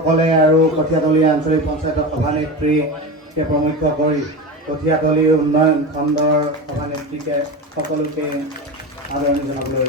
সকলে আৰু কঠীয়াতলী আঞ্চলিক পঞ্চায়তৰ সভানেত্ৰীকে প্ৰমুখ্য কৰি কঠীয়াতলী উন্নয়ন খণ্ডৰ সভানেত্ৰীকে সকলোকে আদৰণি জনাবলৈ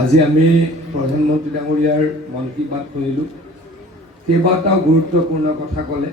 আজি আমি প্ৰধানমন্ত্ৰী ডাঙৰীয়াৰ মন কী বাত শুনিলোঁ। কেইবাটাও গুৰুত্বপূৰ্ণ কথা ক'লে।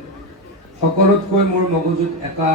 সকলোতকৈ মোৰ মগজুত এটা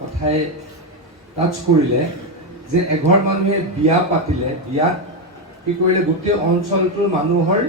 কথাই টাচ কৰিলে যে এঘৰ মানুহে বিয়া পাতিলে, বিয়াত কি কৰিলে গোটেই অঞ্চলটোৰ মানুহৰ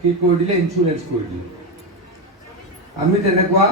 কি কৰি দিলে, ইঞ্চুৰেঞ্চ কৰি দিলে। আমি তেনেকুৱা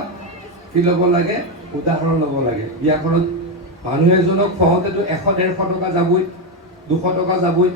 কি ল'ব লাগে, উদাহৰণ ল'ব লাগে। বিয়াখনত মানুহ এজনক খুৱাওঁতেতো 100-150 টকা যাবই, 200 টকা যাবই।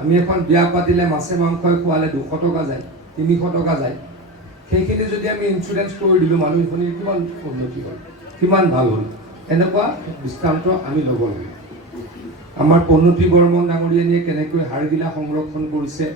আমি এখন বিয়া পাতিলে মাছে মাংসই খোৱালে 200 টকা যায়, 300 টকা যায়। সেইখিনি যদি আমি ইঞ্চুৰেঞ্চ কৰি দিলোঁ, মানুহখিনিৰ কিমান উন্নতি হ'ল, কিমান ভাল হ'ল। এনেকুৱা দৃষ্টান্ত আমি ল'ব লাগে। আমাৰ পনতি বৰ্মন ডাঙৰীয়ানীয়ে কেনেকৈ হাড়গিলা সংৰক্ষণ কৰিছে,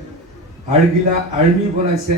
হাড়গিলা আৰ্মি বনাইছে,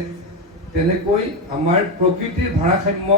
তেনেকৈ আমাৰ প্ৰকৃতিৰ ভাৰসাম্য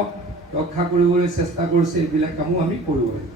ৰক্ষা কৰিবলৈ চেষ্টা কৰিছে। এইবিলাক কামো আমি কৰিব লাগে।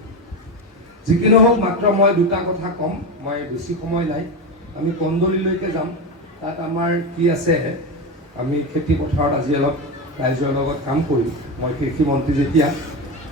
যি কি নহওক, মাত্ৰ মই দুটা কথা ক'ম, মই বেছি সময় নাই। আমি কন্দলীলৈকে যাম। তাত আমাৰ কি আছে, আমি খেতি পথাৰত আজি অলপ ৰাইজৰ লগত কাম কৰিম। মই কৃষি মন্ত্ৰী যেতিয়া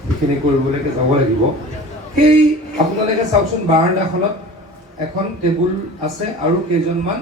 সেইখিনি কৰিবলৈকে যাব লাগিব। সেই আপোনালোকে চাওকচোন, বাৰাণ্ডাখনত এখন টেবুল আছে আৰু কেইজনমান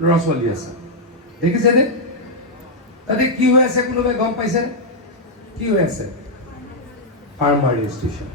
ল'ৰা ছোৱালী আছে, দেখিছেনে? তাতে কি হৈ আছে কোনোবাই গম পাইছে? কি হৈ আছে? Farmer registration.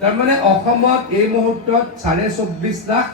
তাৰমানে অসমত এই মুহূৰ্তত 24.5 লাখ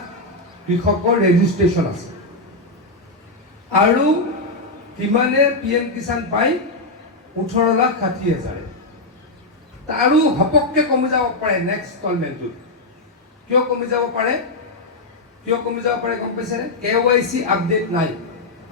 কৃষকৰ ৰেজিষ্ট্ৰেশ্যন আছে আৰু কিমানে PM কিষাণ পায়? 18,60,000। আৰু ঘপককৈ কমি যাব পাৰে নেক্সট ইনষ্টলমেণ্টটোত। কিয় কমি যাব পাৰে? কিয় কমি যাব পাৰে গম পাইছেনে? KYC আপডেট নাই,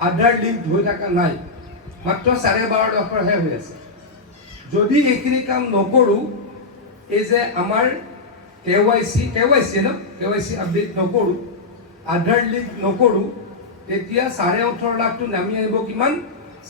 আধাৰ লিংক হৈ থকা নাই, মাত্ৰ 12,500হে হৈ আছে। যদি এইখিনি কাম নকৰোঁ, এই যে আমাৰ KYC আপডেট নকৰোঁ, আধাৰ লিংক নকৰোঁ, তেতিয়া 18.5 লাখটো নামি আহিব কিমান?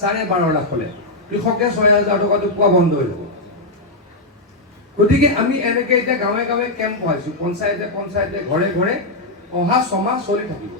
12.5 লাখলৈ। কৃষকে 6,000 টকাটো পোৱা বন্ধ হৈ যাব। গতিকে আমি এনেকৈ এতিয়া গাঁৱে গাঁৱে কেম্প পঢ়াইছোঁ, পঞ্চায়তে ঘৰে ঘৰে অহা 6 মাহ চলি থাকিব।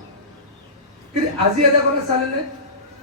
কিন্তু আজি এটা কথা চালেনে,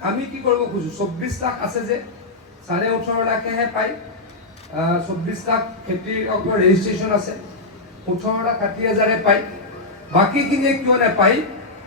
আমি কি কৰিব খোজোঁ? 24 লাখ আছে যে 18.5 লাখেহে পায়। 24 লাখ খেতিৰ ৰেজিষ্ট্ৰেশ্যন আছে, 18,60,000 পায়। বাকীখিনিয়ে কিয় নাপায়?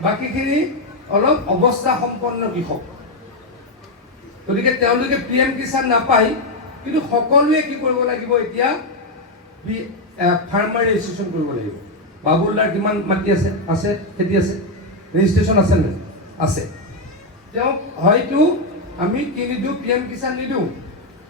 বাকীখিনি অলপ অৱস্থা সম্পন্ন কৃষক। গতিকে তেওঁলোকে PM কিষাণ নাপায়। কিন্তু সকলোৱে কি কৰিব লাগিব এতিয়া? ফাৰ্মাৰ ৰেজিষ্ট্ৰেশ্যন কৰিব লাগিব। বাবুলদাৰ কিমান মাটি আছে খেতি আছে, ৰেজিষ্ট্ৰেশ্যন আছে নে? আছে। তেওঁক হয়তো আমি কি নিদিওঁ, PM কিষাণ নিদিওঁ,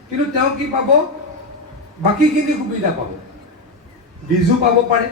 কিন্তু তেওঁ কি পাব? বাকীখিনি সুবিধা পাব। বীজো পাব পাৰে।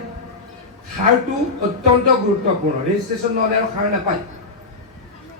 সাৰটো অত্যন্ত গুৰুত্বপূৰ্ণ, ৰেজিষ্ট্ৰেশ্যন নহ'লে আৰু সাৰ নাপায়,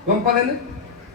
গম পালেনে?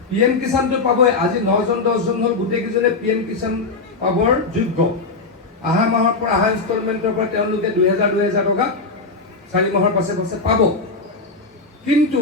PM কিষাণটো পাবই। আজি 9-10জন হ'ল, গোটেইকেইজনে PM কিষাণ পাবৰ যোগ্য। অহা মাহৰ পৰা, অহা ইনষ্টলমেণ্টৰ পৰা তেওঁলোকে 2,000 টকা 4 মাহৰ পাছে পাছে পাব। কিন্তু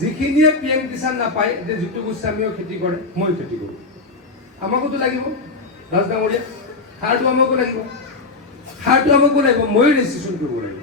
যিখিনিয়ে PM কিষাণ নাপায়, এতিয়া জিতু গোস্বামীও খেতি কৰে, মই খেতি কৰোঁ, আমাকোতো লাগিব। ৰাজ ডাঙৰীয়া, সাৰটো আমাকো লাগিব, ময়ো ৰেজিষ্ট্ৰেশ্যন কৰিব লাগিব।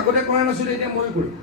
আগতে কৰা নাছিলোঁ, এতিয়া ময়ো কৰিম।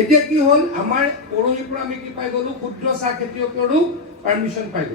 এতিয়া কি হ'ল, আমাৰ পৰহিৰ পৰা আমি কি পাই গ'লোঁ? ক্ষুদ্ৰ চাহ খেতিয়কৰো পাৰ্মিশ্যন পাই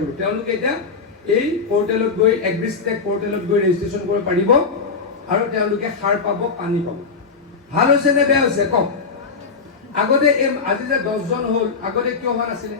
গ'লোঁ। তেওঁলোকে এতিয়া এই পৰ্টেলত গৈ, এগ্ৰিষ্টেক পৰ্টেলত গৈ ৰেজিষ্ট্ৰেশ্যন কৰিব পাৰিব আৰু তেওঁলোকে সাৰ পাব, পানী পাব। ভাল হৈছে নে বেয়া হৈছে কওক? আগতে আজি যে 10জন হ'ল, আগতে কিয় হোৱা নাছিলে?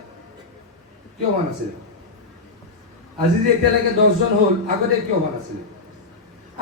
আজি যে এতিয়ালৈকে 10জন হ'ল, আগতে কিয় হোৱা নাছিলে?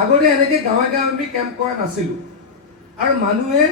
আগতে এনেকৈ গাঁৱে গাঁৱে আমি কেম্প কৰা নাছিলোঁ আৰু মানুহে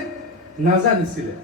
নাজানিছিলে।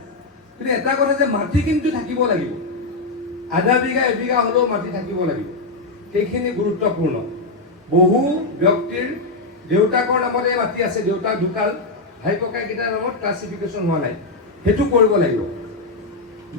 কিন্তু এটা কথা যে মাটি কিন্তু থাকিব লাগিব, আধা বিঘা 1 বিঘা হ'লেও মাটি থাকিব লাগিব। সেইখিনি গুৰুত্বপূৰ্ণ। বহু ব্যক্তিৰ দেউতাকৰ নামত এই মাটি আছে, দেউতাক ঢুকাল, ভাই ককাইকেইটাৰ নামত ক্লাছিফিকেশ্যন হোৱা নাই, সেইটো কৰিব লাগিব।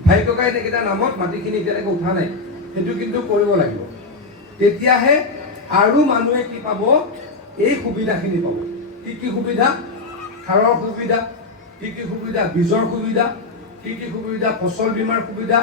ভাই ককাইকেইটাৰ নামত মাটিখিনি এতিয়ালৈকে উঠা নাই, সেইটো কিন্তু কৰিব লাগিব। তেতিয়াহে আৰু মানুহে কি পাব? এই সুবিধাখিনি পাব। কি সুবিধা? সাৰৰ সুবিধা, কি সুবিধা? বীজৰ সুবিধা, কি সুবিধা? ফচল বীমাৰ সুবিধা,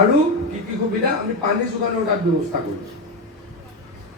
আৰু কি সুবিধা? আমি পানী যোগানৰ তাত ব্যৱস্থা কৰিছোঁ।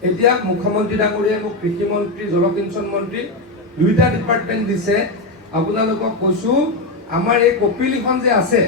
এতিয়া মুখ্যমন্ত্ৰী ডাঙৰীয়াই মোক কৃষি মন্ত্ৰী, জলসিঞ্চন মন্ত্ৰী দুইটা ডিপাৰ্টমেণ্ট দিছে। আপোনালোকক কৈছোঁ, আমাৰ এই কপিলীখন যে আছে,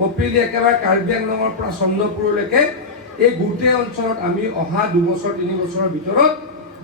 কপিলী একেবাৰে কাৰ্বি আংলঙৰ পৰা চন্দ্ৰপুৰলৈকে এই গোটেই অঞ্চলত আমি অহা 2 বছৰ 3 বছৰৰ ভিতৰত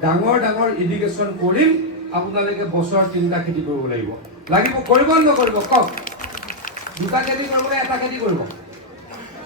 ডাঙৰ ডাঙৰ ইৰিগেশ্যন কৰিম। আপোনালোকে বছৰত 3টা খেতি কৰিব লাগিব। কৰিব নকৰিব কওক? 2টা খেতি কৰিব নে 1টা খেতি কৰিব?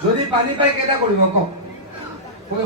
যদি পানী পাই কেইটা কৰিব কওক?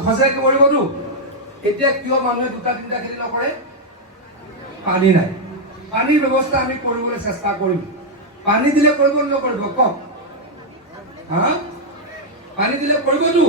সঁচাকৈ কৰিবতো? এতিয়া কিয় মানুহে 2টা 3টা খেতি নকৰে? পানী নাই। পানীৰ ব্যৱস্থা আমি কৰিবলৈ চেষ্টা কৰিম। পানী দিলে কৰিব নকৰিব কওক? পানী দিলে কৰিবতো?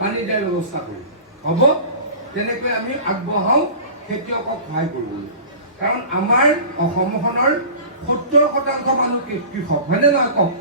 পানী দিয়াৰ ব্যৱস্থা কৰিম। হ'ব? তেনেকৈ আমি আগবঢ়াওঁ খেতিয়কক সহায় কৰিবলৈ। কাৰণ আমাৰ অসমখনৰ 70% মানুহ কৃষক, হয়নে নহয় কওক?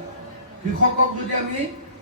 কৃষকক যদি আমি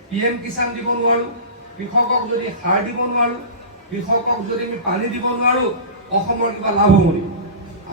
PM কিষাণ দিব নোৱাৰোঁ, কৃষকক যদি সাৰ দিব নোৱাৰোঁ, কৃষকক যদি আমি পানী দিব নোৱাৰোঁ, অসমৰ কিবা লাভ হ'ব নেকি?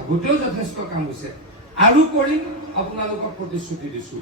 আগতেও যথেষ্ট কাম হৈছে, আৰু কৰিম। আপোনালোকক প্ৰতিশ্ৰুতি দিছোঁ।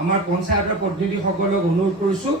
আমাৰ পঞ্চায়তৰ প্ৰতিনিধিসকলক অনুৰোধ কৰিছোঁ,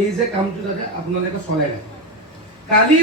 এই যে কামটো যাতে আপোনালোকে চলাই ৰাখে। কালি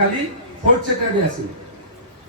কালি 4th Saturday আছিল,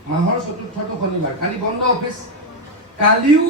মাহৰ 4টো শনিবাৰ। কালি বন্ধ অফিচ। কালিও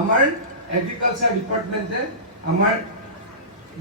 আমাৰ এগ্ৰিকালচাৰ ডিপাৰ্টমেণ্টে, আমাৰ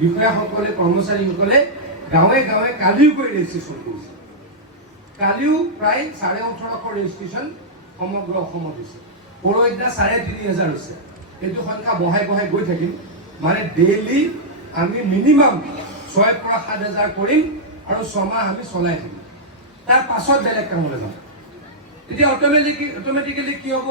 বিষয়াসকলে, কৰ্মচাৰীসকলে গাঁৱে গাঁৱে কালিও গৈ ৰেজিষ্ট্ৰেশ্যন কৰিছে। কালিও প্ৰায় 1850 ৰেজিষ্ট্ৰেশ্যন সমগ্ৰ অসমত হৈছে। পৰহিদিনা 3500 হৈছে। এইটো সংখ্যা বঢ়াই বঢ়াই গৈ থাকিম। মানে ডেইলি আমি মিনিমাম 6,000 পৰা 7,000 কৰিম, আৰু 6 মাহ আমি চলাই থাকিম। তাৰ পাছত বেলেগ কামলৈ যাম। এতিয়া অট'মেটিকেলি কি হ'ব?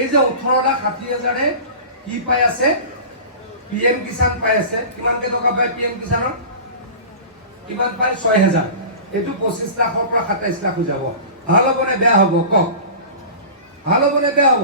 এই যে 18,60,000 কি পাই আছে? PM কিষাণ পাই আছে। কিমানকে টকা পায় PM কিষাণৰ? কিমান পায়? 6,000। এইটো 25 লাখৰ পৰা 27 লাখ হৈ যাব। ভাল হ'ব নে বেয়া হ'ব কওক? ভাল হ'ব নে বেয়া হ'ব?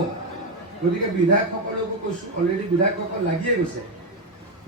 গতিকে বিধায়কসকলকো কৈছোঁ, অলৰেডি বিধায়কসকল লাগিয়ে গৈছে।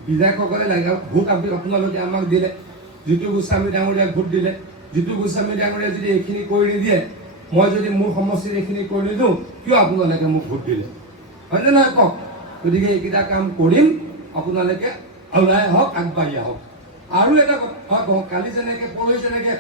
বিধায়কসকলে ভোট আপোনালোকে আমাক দিলে, জিতু গোস্বামী ডাঙৰীয়াক ভোট দিলে। জিতু গোস্বামী ডাঙৰীয়াই যদি এইখিনি কৰি নিদিয়ে, মই যদি মোৰ সমষ্টিত এইখিনি কৰি নিদিওঁ, কিয় আপোনালোকে মোক ভোট দিলে? হয়নে নহয় কওক? গতিকে এইকেইটা কাম কৰিম। আপোনালোকে ওলাই আহক, আগবাঢ়ি আহক। আৰু এটা কথা কওঁ, কালি যেনেকৈ পৰহি যেনেকৈ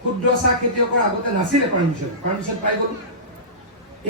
ক্ষুদ্ৰ চাহ খেতিয়কৰ আগতে নাছিলে পাৰ্মিশ্যন পাই গ'লো।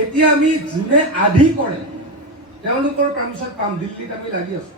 এতিয়া আমি যোনে আধি কৰে তেওঁলোকৰ পাৰ্মিশ্যন পাম। দিল্লীত আমি লাগি আছোঁ।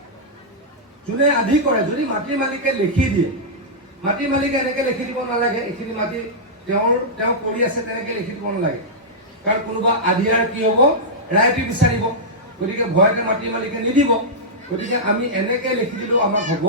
যোনে আধি কৰে, যদি মাটিৰ মালিকে লিখি দিয়ে, মাটিৰ মালিকে এনেকৈ লিখি দিব নালাগে, এইখিনি মাটি তেওঁ কৰি আছে তেনেকৈ লিখি দিব নালাগে। কাৰণ কোনোবা আধিয়াৰ কি হ'ব? ৰাইটি বিচাৰিব। গতিকে ভয়তে মাটিৰ মালিকে নিদিব। গতিকে আমি এনেকৈ লিখি দিলেও আমাক হ'ব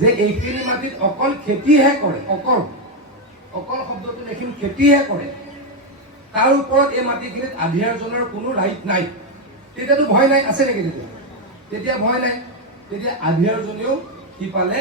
যে এইখিনি মাটিত অকল খেতিহে কৰে। অকল শব্দটো লিখিম, খেতিহে কৰে। তাৰ ওপৰত এই মাটিখিনিত আধিয়াৰজনৰ কোনো ৰাইট নাই। তেতিয়াতো ভয় নাই, আছে নেকি? তেতিয়া ভয় নাই। তেতিয়া আধিয়াৰজনেও কি পালে?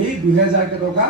এই 2,000 টকা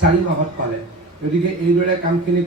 4 মাহত পালে। গতিকে এইদৰে কামখিনি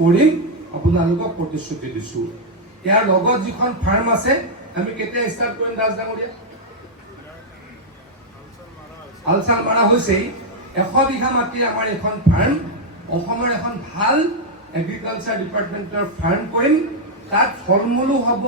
কৰিম। আপোনালোকক প্ৰতিশ্ৰুতি দিছোঁ। ইয়াৰ লগত যিখন ফাৰ্ম আছে, আমি কেতিয়া ষ্টাৰ্ট কৰিম দাস ডাঙৰীয়া? আলচাল মাৰা হৈছেই। 100 বিঘা মাটিৰ আমাৰ এখন ফাৰ্ম, অসমৰ এখন ভাল এগ্ৰিকালচাৰ ডিপাৰ্টমেণ্টৰ ফাৰ্ম কৰিম। তাত ফল মূলো হ'ব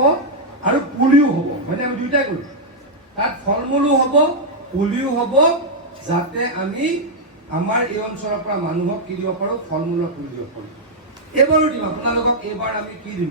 আৰু পুলিও হ'ব। মানে আমি দুয়োটাই কৰিম। তাত ফল মূলো হ'ব, পুলিও হ'ব, যাতে আমি আমাৰ এই অঞ্চলৰ পৰা মানুহক কি দিব পাৰোঁ? ফল মূলৰ পুলি দিব পাৰোঁ। এইবাৰো দিম আপোনালোকক। এইবাৰ আমি কি দিম?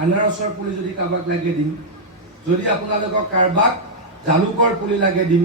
আনাৰসৰ পুলি যদি কাৰোবাক লাগে দিম। যদি আপোনালোকক কাৰোবাক জালুকৰ পুলি লাগে দিম।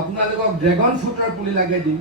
আপোনালোকক ড্ৰেগন ফ্ৰুটৰ পুলি লাগে দিম।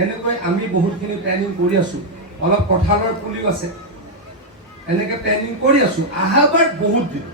এনেকৈ আমি বহুতখিনি প্লেনিং কৰি আছোঁ। অলপ কঁঠালৰ পুলিও আছে। এনেকৈ প্লেনিং কৰি আছোঁ। আহাবাৰ বহুত দিম।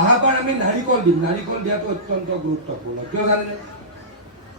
আহাবাৰ আমি নাৰিকল দিম। নাৰিকল দিয়াটো অত্যন্ত গুৰুত্বপূৰ্ণ। কিয় জানেনে?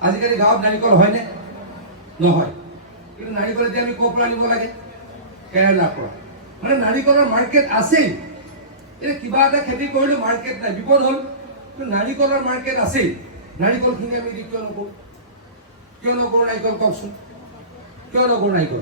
আজিকালি গাঁৱত নাৰিকল হয়নে? নহয়। কিন্তু নাৰিকল এতিয়া আমি ক'ৰ পৰা আনিব লাগে? কেৰেলাৰ পৰা। মানে নাৰিকলৰ মাৰ্কেট আছেই। এতিয়া কিবা এটা খেতি কৰিলোঁ, মাৰ্কেট নাই, বিপদ হ'ল। কিন্তু নাৰিকলৰ মাৰ্কেট আছেই। নাৰিকলখিনি আমি কিয় নকৰোঁ? কিয় নকৰোঁ নাৰিকল কওকচোন? কিয় নকৰোঁ নাৰিকল?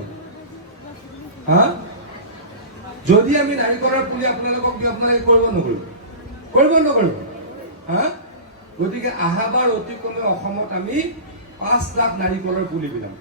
যদি আমি নাৰিকলৰ পুলি আপোনালোকক দিওঁ, আপোনালোকে কৰিব নকৰিব? গতিকে আহাবাৰ অতি কমেও অসমত আমি 5 লাখ নাৰিকলৰ পুলি বিলাম।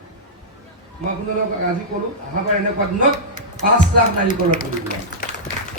মই আপোনালোকক আজি ক'লোঁ, আহাবাৰ এনেকুৱা দিনত 5 লাখ নাৰিকলৰ পুলি বিলাম।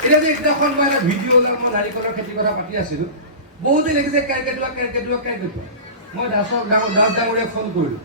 এতিয়া যে সেইদিনাখন মই এটা ভিডিঅ' ওলাই মই নাৰিকলৰ খেতিৰ কথা পাতি আছিলোঁ। বহুতে দেখিছে কেৰ্কেটুৱা। মই দাস ডাঙৰীয়াক ফোন কৰিলোঁ।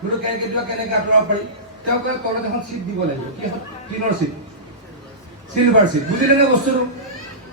বোলো কেৰ্কেটুৱা কেনেকৈ আঁতৰাব পাৰি? তেওঁক তলত এখন চিট দিব লাগিব, কি এখন টিনৰ চিট, চিলভাৰ চিট, বুজিলে নে বস্তুটো?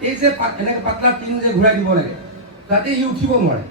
এই যে এনেকৈ পাতলা টিন যে ঘূৰাই দিব লাগে, তাতে ই উঠিব নোৱাৰে,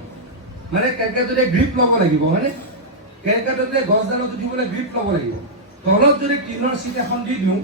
মানে কেৰকেটুৱাটোৱে গ্ৰিপ ল'ব লাগিব, হয়নে? কেৰকেটুৱাটোৱে গছডালত উঠিবলৈ গ্ৰিপ ল'ব লাগিব। তলত যদি টিনৰ চিট এখন দি দিওঁ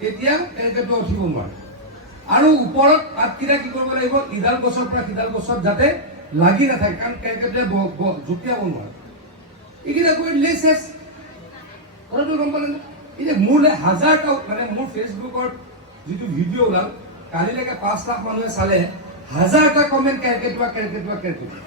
তেতিয়া কেৰকেটুৱা উঠিব নোৱাৰে। আৰু ওপৰত পাতকেইটা কি কৰিব লাগিব, ইডাল গছৰ পৰা সিডাল গছত যাতে লাগি নাথাকে, কাৰণ কেৰকেটুৱাই জঁপিয়াব নোৱাৰে। এইকেইটা কৰি দিলেই চেছ, কথাটো গম পালে? এতিয়া মোৰলৈ হাজাৰটা, মানে মোৰ ফেচবুকৰ যিটো ভিডিঅ' ওলাল কালিলৈকে 5 লাখ মানুহে চালে, হাজাৰটা কমেণ্ট কেৰকেটুৱা কেৰকেটুৱা কেৰকেটুৱা,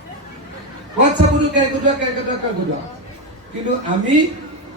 হোৱাটছআপতো কেৰকেটুৱা কেৰকেটুৱা কেৰকেটুৱা। কিন্তু আমি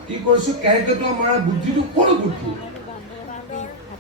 কি কৰিছোঁ, কেৰকেটুৱা মৰাৰ বুদ্ধিটো কোনো বুদ্ধি,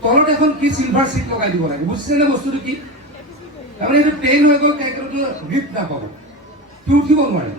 তলত এখন কি চিলভাৰ চিট লগাই দিব লাগে, বুজিছেনে বস্তুটো কি? তাৰমানে এইটো ট্ৰেইন হৈ গ'ল, কেৰকেটুৱাটো গ্ৰিপ নাপাব, সি উঠিব নোৱাৰে।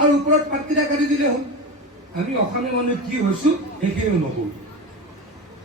আৰু ওপৰত পাতকেইটা কাটি দিলে হ'ল। আমি অসমীয়া মানুহ কি হৈছোঁ সেইখিনিও নকৰোঁ।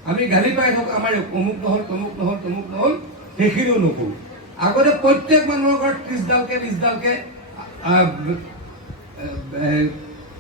আমি গালি পাই থাকোঁ, আমাৰ অমুক নহ'ল তমুক নহ'ল তমুক নহ'ল, সেইখিনিও নকৰোঁ। আগতে প্ৰত্যেক মানুহৰ ঘৰত 30ডালকে 20ডালকে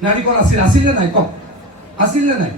নাৰিকল আছিল নে নাই? কওক, আছিল নে নাই?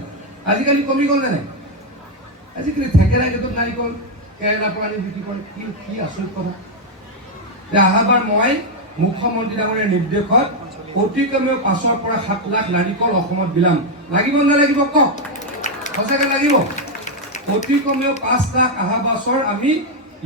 আজিকালি কমি গ'ল নে নাই? আজিকালি থেকেৰা গেটত নাৰিকল, কেৰেলাৰ পৰা আনি বিক্ৰী কৰে, কি আচৰিত কথা। অহাবাৰ মই মুখ্যমন্ত্ৰী ডাঙৰীয়াৰ নিৰ্দেশত অতি কমেও 5 পৰা 7 লাখ নাৰিকল অসমত বিলাম। লাগিব নালাগিব কওক, সঁচাকৈ লাগিব। অতি কমেও 5 লাখ অহা বছৰ আমি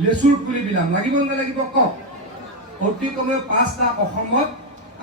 লেচুৰ পুলি বিলাম, লাগিব নালাগিব কওক। অতি কমেও 5 লাখ অসমত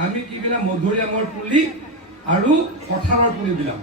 আমি কি বিলাম, মধুৰিআমৰ পুলি আৰু কঁঠালৰ পুলি বিলাম।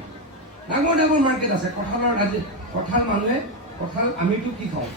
ডাঙৰ ডাঙৰ মাৰ্কেট আছে কঁঠালৰ। আজি কঁঠাল মানুহে, কঁঠাল আমিতো কি খাওঁ,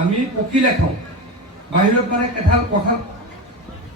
আমি পকিলে খাওঁ, বাহিৰত মানে কঁঠাল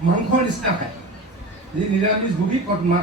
মাংসৰ নিচিনা খায়, যি নিৰামিষ ভোগী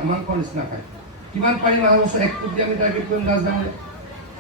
মাংসৰ নিচিনা খায়। কিমান পাৰিম অহা বছৰ 1 কোটি আমি টাৰ্গেট কৰিম ৰাজধানী।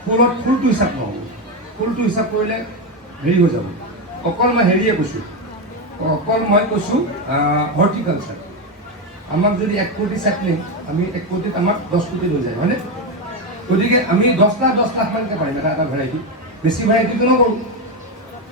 ফুলটো হিচাপ নহ'ব, ফুলটো হিচাপ কৰিলে হেৰি হৈ যাব। অকল মই হেৰিয়ে কৈছোঁ, মই কৈছোঁ হৰ্টিকালচাৰ। আমাক যদি 1 কোটি ছেটলিং, আমি 1 কোটিত আমাক 10 কোটি হৈ যায়, হয়নে? গতিকে আমি 10 লাখ মানকৈ পাৰিম এটা ভেৰাইটি, বেছি ভেৰাইটিটো নকৰোঁ।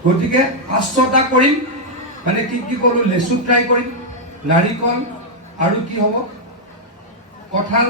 গতিকে 500টা কৰিম, মানে কি কৰোঁ, লেচু ট্ৰাই কৰিম, নাৰিকল আৰু কি হ'ব, কঁঠাল,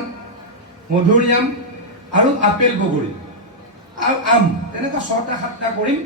মধুৰিআম আৰু আপেল বগৰী আৰু আম, তেনেকুৱা 6টা 7টা কৰিম।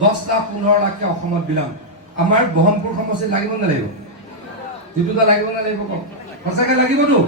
10 লাখ 15 লাখকৈ অসমত বিলাম। আমাৰ ব্ৰহ্মপুৰ সমষ্টিত লাগিব নালাগিব? যিটোটা লাগিব নালাগিব কওক, সঁচাকৈ লাগিবতো?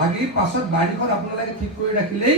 লাগি পাছত বাৰীখন আপোনালোকে ঠিক কৰি ৰাখিলেই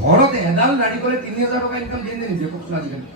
ঘৰত এডাল নাৰিকলে 3000 টকা ইনকাম দিয়ে নে নিদিয়ে কওকচোন? আজিকালি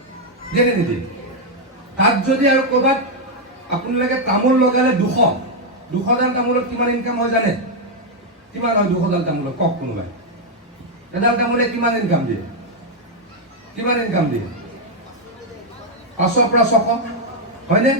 দিয়ে নে নিদিয়ে? তাত যদি আৰু ক'ৰবাত আপোনালোকে তামোল লগালে 200ডাল তামোলত কিমান ইনকাম হয় জানে? কিমান হয় 200ডাল তামোলত কওক কোনোবাই? এডাল তামোলে কিমান ইনকাম দিয়ে? কিমান ইনকাম দিয়ে? 500 পৰা 600, হয়নে?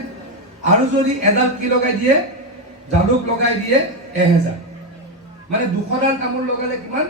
আৰু যদি এডাল কি লগাই দিয়ে, জালুক লগাই দিয়ে 1000, মানে 200ডাল তামোল লগালে কিমান?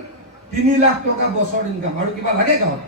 3 লাখ টকা বছৰ ইনকাম। আৰু কিবা লাগে গাঁৱত?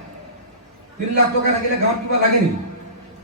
3 লাখ টকা থাকিলে গাঁৱত কিবা লাগে নেকি?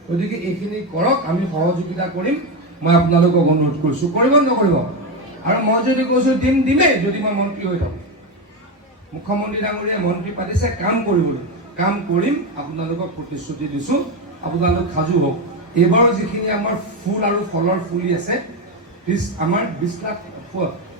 গতিকে এইখিনি কৰক, আমি সহযোগিতা কৰিম। মই আপোনালোকক অনুৰোধ কৰিছোঁ, কৰিব নকৰিব? আৰু মই যদি কৈছোঁ দিমেই, যদি মই মন্ত্ৰী হৈ থাকোঁ। মুখ্যমন্ত্ৰী ডাঙৰীয়াই মন্ত্ৰী পাতিছে কাম কৰিবলৈ, কাম কৰিম। আপোনালোকক প্ৰতিশ্ৰুতি দিছোঁ, আপোনালোক সাজু হওক। এইবাৰো যিখিনি আমাৰ ফুল আৰু ফলৰ পুলি আছে, আমাৰ 20 লাখ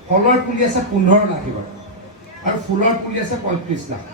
ফলৰ পুলি আছে 15 লাখ এইবাৰ, আৰু ফুলৰ পুলি আছে 35 লাখ।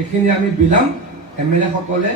এইখিনি আমি বিলাম। MLA সকলে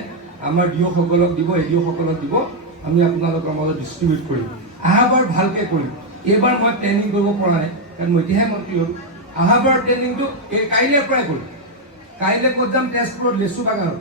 আমাৰ ডিঅ'সকলক দিব, ADO সকলক দিব, আমি আপোনালোকৰ মাজত ডিষ্ট্ৰিবিউট কৰিম। অহাবাৰ ভালকৈ কৰিম। এইবাৰ মই ট্ৰেইনিং কৰিব পৰা নাই, কাৰণ মই এতিয়াহে মন্ত্ৰী হ'লোঁ। অহাবাৰ ট্ৰেইনিংটো কাইলৈৰ পৰাই কৰিম। কাইলৈ ক'ত যাম? তেজপুৰত লেচু বাগানত।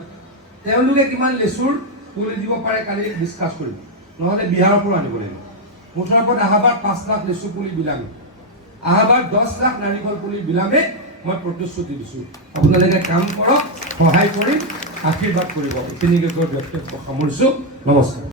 তেওঁলোকে কিমান লেচুৰ পুলি দিব পাৰে কালি ডিছকাছ কৰিম, নহ'লে বিহাৰৰ পৰা আনিব লাগিব। মুঠৰ ওপৰত অহাবাৰ 5 লাখ লেচু পুলি বিলামেই, অহাবাৰ 10 লাখ নাৰিকল পুলি বিলামেই মই প্ৰতিশ্ৰুতি দিছোঁ। আপোনালোকে কাম কৰক, সহায় কৰিম, আশীৰ্বাদ কৰিব। এইখিনিকে কৈ ব্যক্তিত্ব সামৰিছোঁ। নমস্কাৰ।